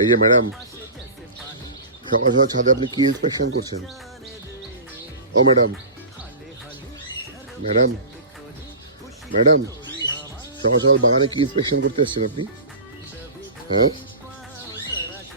এই যে ম্যাডাম, সকাল সকাল ছাদে আপনি কি ইন্সপেকশন করছেন? ও ম্যাডাম, ম্যাডাম, ম্যাডাম, সকাল সকাল বাগানে কি ইন্সপেকশন করতে এসছেন আপনি? হ্যাঁ,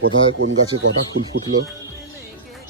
কোথায় কোন গাছে কটা ফুল ফুটলো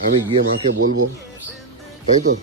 আমি গিয়ে মাকে বলবো, তাই তো?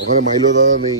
ওখানে মাইলো দাদা নেই,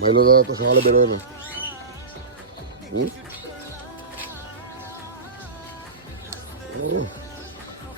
মাইলো দাদা তো সকালে বেরোয় না। হুম, ও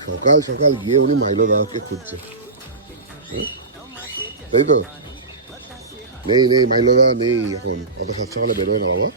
সকাল সকাল গিয়ে উনি মাইলো দাদাকে খুঁজছে, তাই তো? নেই নেই, মাইলো দাদা নেই এখন, অত সাত সকালে বেরোয় না বাবা।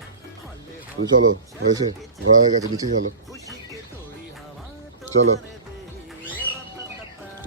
তুমি চলো, হয়েছে, ঘোরা হয়ে গেছে, নিচে চলো, চলো,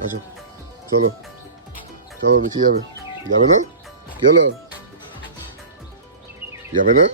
আচ্ছা, চলো, চলো নিচে যাবে, যাবে না? কি হলো, যাবে না?